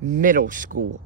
Middle school.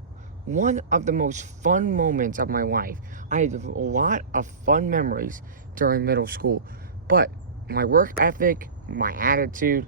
One of the most fun moments of my life. I had a lot of fun memories during middle school, but my work ethic, my attitude,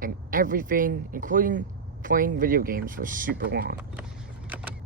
and everything, including playing video games, was super long.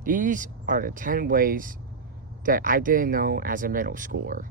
These are the 10 ways that I didn't know as a middle schooler.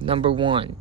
Number 1,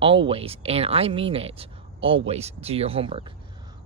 always, and I mean it, always do your homework.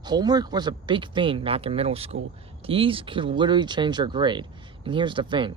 Homework was a big thing back in middle school. These could literally change your grade. And here's the thing,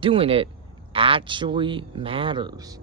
doing it actually matters.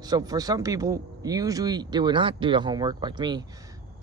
So for some people, usually they would not do the homework like me,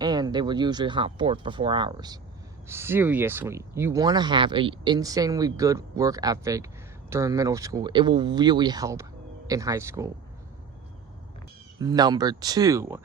and they would usually hop forth for 4 hours. Seriously, you want to have an insanely good work ethic during middle school. It will really help in high school. Number 2,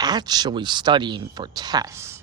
actually studying for tests.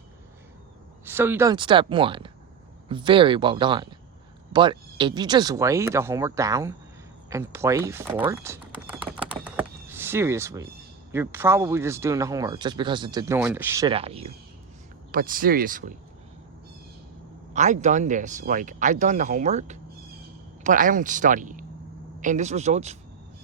So you done step 1. Very well done. But if you just lay the homework down and play for it, seriously, you're probably just doing the homework just because it's annoying the shit out of you. But seriously, I've done this. I've done the homework, but I don't study. And this results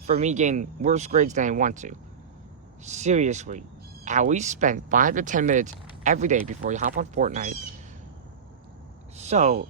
for me getting worse grades than I want to. Seriously, at least spend 5 to 10 minutes every day before you hop on Fortnite, so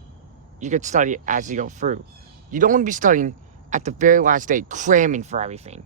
you could study as you go through. You don't want to be studying at the very last day, cramming for everything.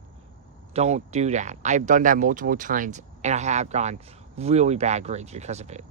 Don't do that. I've done that multiple times, and I have gotten really bad grades because of it.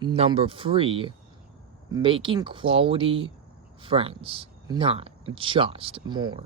Number 3, making quality friends, not just more.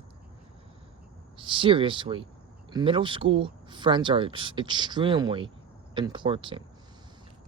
Seriously, middle school friends are extremely important.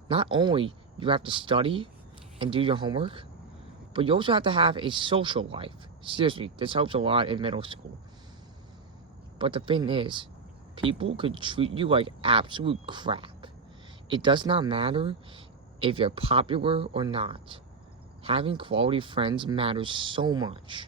Not only you have to study and do your homework, but you also have to have a social life. Seriously, this helps a lot in middle school. But the thing is, people could treat you like absolute crap. It does not matter if you're popular or not. Having quality friends matters so much.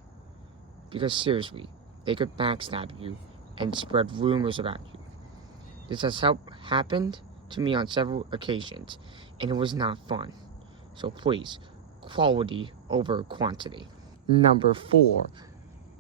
Because seriously, they could backstab you and spread rumors about you. This has happened to me on several occasions, and it was not fun. So please, quality over quantity. Number 4,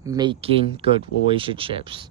making good relationships.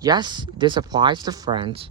Yes, this applies to friends,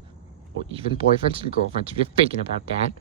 or even boyfriends and girlfriends if you're thinking about that,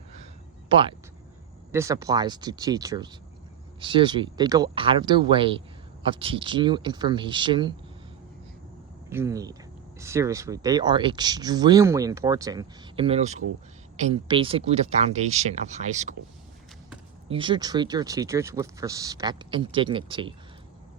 but this applies to teachers. Seriously, they go out of their way of teaching you information you need. Seriously, they are extremely important in middle school and basically the foundation of high school. You should treat your teachers with respect and dignity.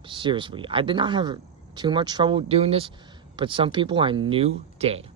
Seriously, I did not have too much trouble doing this, but some people I knew did.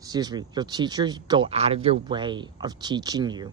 Seriously, your teachers go out of your way of teaching you.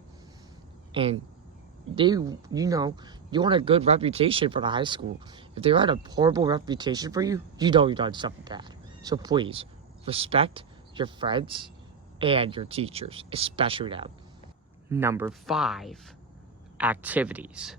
And you want a good reputation for the high school. If they had a horrible reputation for you, you know you've done something bad. So please, respect your friends and your teachers, especially them. Number 5, activities.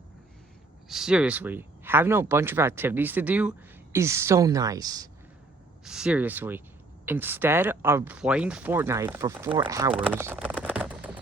Seriously, having a bunch of activities to do is so nice. Seriously, instead of playing Fortnite for 4 hours,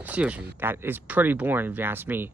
seriously, that is pretty boring if you ask me.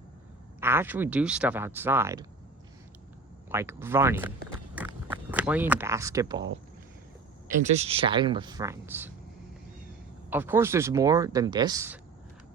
Actually do stuff outside, like running, playing basketball, and just chatting with friends. Of course, there's more than this,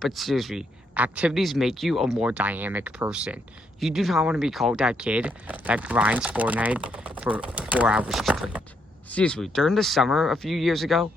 but seriously, activities make you a more dynamic person. You do not want to be called that kid that grinds Fortnite for 4 hours straight. Seriously, during the summer a few years ago,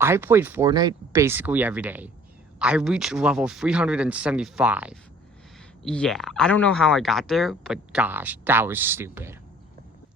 I played Fortnite basically every day. I reached level 375. Yeah, I don't know how I got there, but gosh, that was stupid.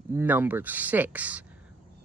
Number 6,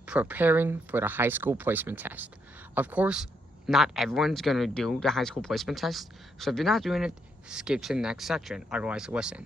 preparing for the high school placement test. Of course, not everyone's going to do the high school placement test, so if you're not doing it, skip to the next section, otherwise listen.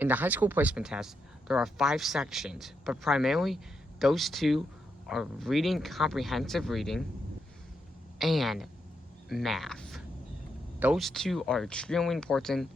In the high school placement test, there are 5 sections, but primarily those 2 are reading, comprehensive reading, and math. Those 2 are extremely important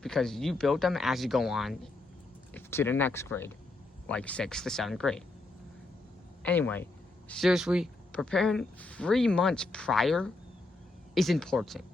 because you build them as you go on to the next grade, like 6th to 7th grade. Anyway, seriously, preparing 3 months prior is important.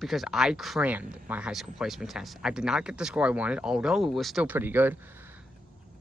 because I crammed my high school placement test. I did not get the score I wanted, although it was still pretty good.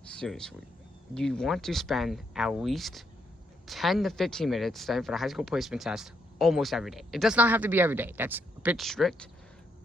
Seriously, you want to spend at least 10 to 15 minutes studying for the high school placement test almost every day. It does not have to be every day. That's a bit strict,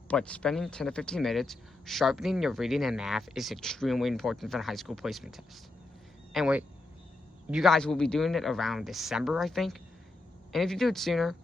but spending 10 to 15 minutes sharpening your reading and math is extremely important for the high school placement test. Anyway, you guys will be doing it around December, I think. And if you do it sooner,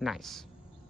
nice.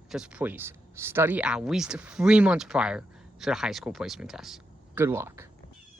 Just please study at least 3 months prior to the high school placement test. Good luck.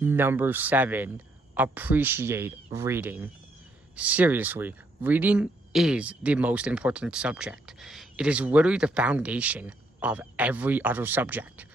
Number 7, appreciate reading. Seriously, reading is the most important subject. It is literally the foundation of every other subject.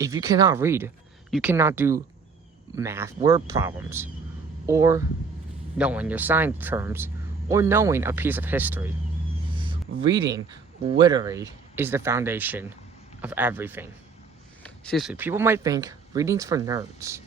If you cannot read, you cannot do math word problems, or knowing your science terms, or knowing a piece of history. Reading literally is the foundation of everything. Seriously, people might think reading's for nerds.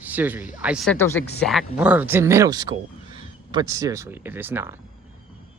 Seriously, I said those exact words in middle school. But seriously, it is not.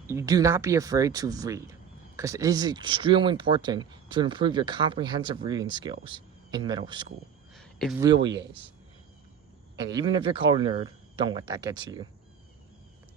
You do not be afraid to read, because it is extremely important to improve your comprehensive reading skills in middle school. It really is. And even if you're called a nerd, don't let that get to you.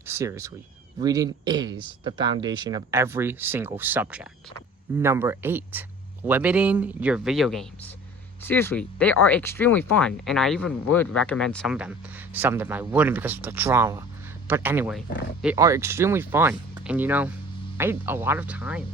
Seriously, reading is the foundation of every single subject. Number 8, limiting your video games. Seriously, they are extremely fun, and I even would recommend some of them. Some of them I wouldn't because of the drama. But anyway, they are extremely fun. And you know, I had a lot of time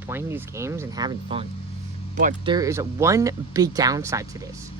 playing these games and having fun. But there is one big downside to this.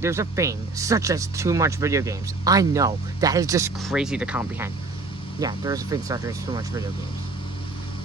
There's a thing such as too much video games. I know, that is just crazy to comprehend. Yeah, there's a thing such as too much video games.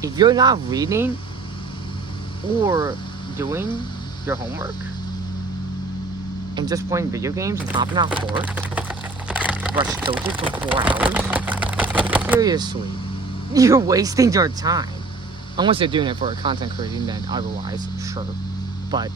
If you're not reading or doing your homework and just playing video games and hopping out court, brush tilted for 4 hours, seriously, you're wasting your time. Unless you're doing it for content creating, then otherwise, sure. But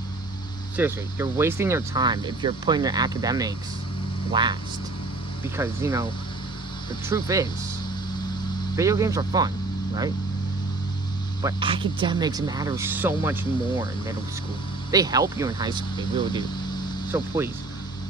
seriously, you're wasting your time if you're putting your academics last. Because, you know, the truth is, video games are fun, right? But academics matter so much more in middle school. They help you in high school, they really do. So please,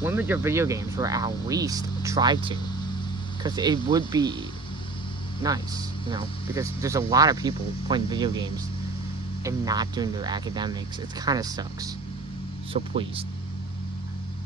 limit your video games, or at least try to. Because it would be nice, you know, because there's a lot of people playing video games and not doing their academics. It kind of sucks. So please,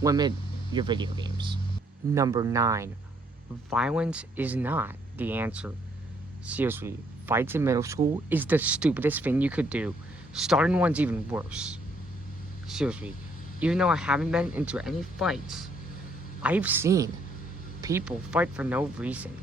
limit your video games. Number 9, violence is not the answer. Seriously, fights in middle school is the stupidest thing you could do. Starting one's even worse. Seriously, even though I haven't been into any fights, I've seen people fight for no reason.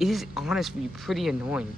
It is honestly pretty annoying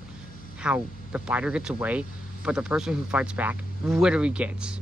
how the fighter gets away, but the person who fights back literally gets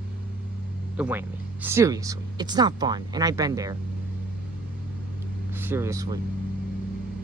the whammy. Seriously, it's not fun, and I've been there. Seriously,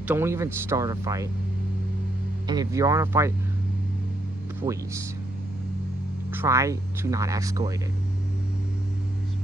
don't even start a fight. And if you're in a fight, please try to not escalate it.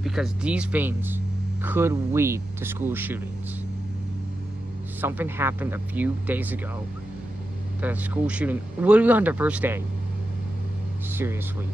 Because these things could lead to school shootings. Something happened a few days ago. The school shooting, literally on the first day. Seriously,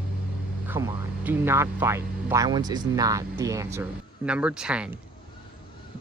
come on, do not fight. Violence is not the answer. Number 10,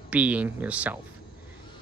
being yourself.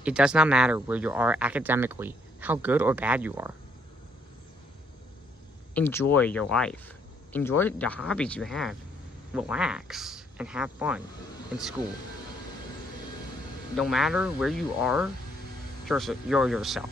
It does not matter where you are academically, how good or bad you are. Enjoy your life. Enjoy the hobbies you have. Relax and have fun in school. No matter where you are, you're yourself.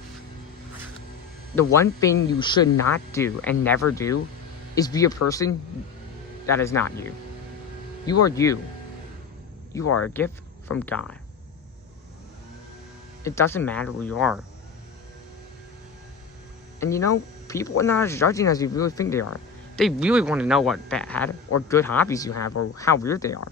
The one thing you should not do and never do is be a person that is not you. You are you. You are a gift from God. It doesn't matter who you are. And you know, people are not as judging as you really think they are. They really want to know what bad or good hobbies you have or how weird they are.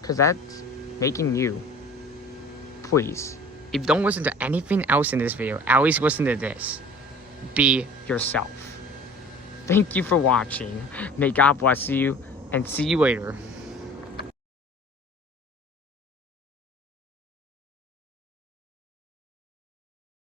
Because that's making you. Please, if you don't listen to anything else in this video, at least listen to this. Be yourself. Thank you for watching. May God bless you, and see you later.